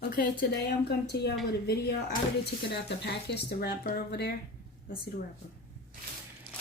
Okay, today I'm coming to y'all with a video. I already took it out the package, the wrapper over there. Let's see the wrapper.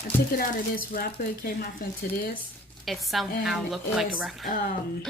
I took it out of this wrapper. It came off into this. It somehow looked like a wrapper.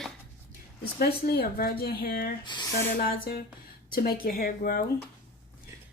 It's basically a virgin hair fertilizer to make your hair grow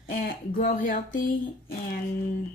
and grow healthy and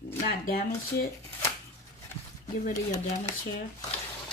not damage it. Get rid of your damaged hair,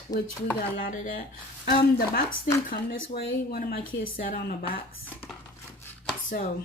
which we got a lot of that. The box didn't come this way. One of my kids sat on the box. So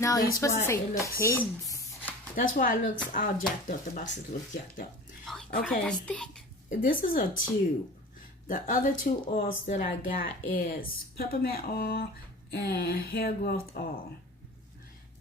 no, you're supposed to say kids. That's why it looks all jacked up. The boxes look jacked up. Holy crap, that's thick. This is a tube. The other two oils that I got is peppermint oil and hair growth oil.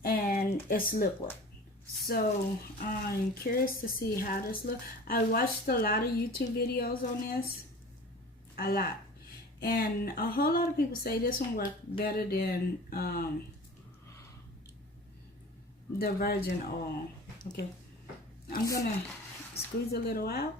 And it's liquid. So I'm curious to see how this looks. I watched a lot of YouTube videos on this. A lot. And a whole lot of people say this one worked better than the virgin oil. Okay. I'm going to squeeze a little out.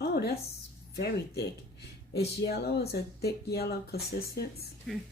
Oh, that's very thick. It's yellow. It's a thick yellow consistency.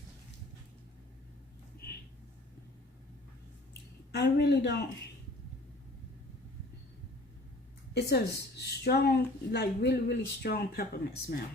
I really don't. It's a strong, like really strong peppermint smell.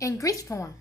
In grease form.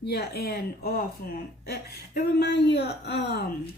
Yeah, in oil form. It reminds you of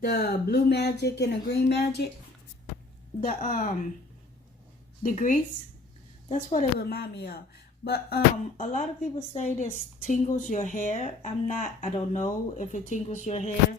the blue magic and the green magic. The grease. That's what it reminds me of. But a lot of people say this tingles your hair. I don't know if it tingles your hair.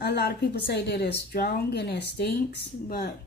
A lot of people say that it's strong and it stinks, but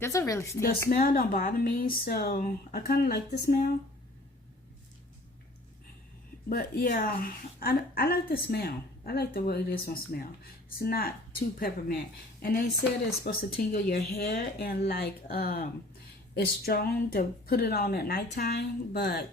doesn't really stink. The smell don't bother me, so I kind of like the smell. But yeah, I like the smell. I like the way this one smells. It's not too peppermint. And they said it's supposed to tingle your hair and like it's strong to put it on at nighttime, but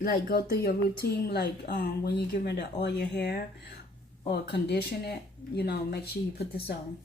like go through your routine, like when you're getting ready to oil your hair or condition it, you know, make sure you put this on.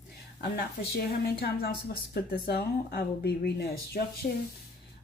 I'm not for sure how many times I'm supposed to put this on. I will be reading the instruction.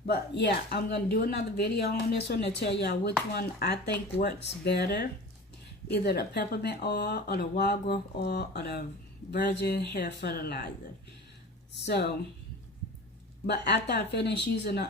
But yeah, I'm going to do another video on this one to tell y'all which one I think works better. Either the peppermint oil or the wild growth oil or the virgin hair fertilizer. So, but after I finish using the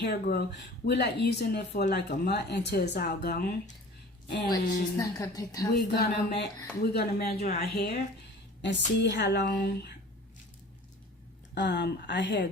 hair growth, we like using it for like a month until it's all gone. And she's not gonna take time. We're gonna measure our hair and see how long our hair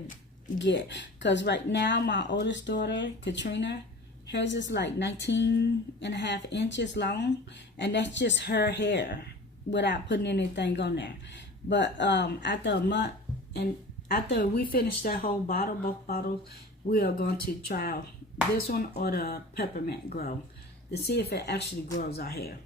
get. Cause right now my oldest daughter, Katrina, hers is like 19.5 inches long, and that's just her hair without putting anything on there. But after a month and after we finish that whole bottle, both bottles, we are going to try this one or the peppermint grow to see if it actually grows our hair.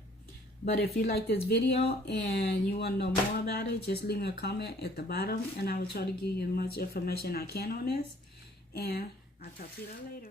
But if you like this video and you want to know more about it, just leave me a comment at the bottom and I will try to give you as much information I can on this. And I'll talk to you later.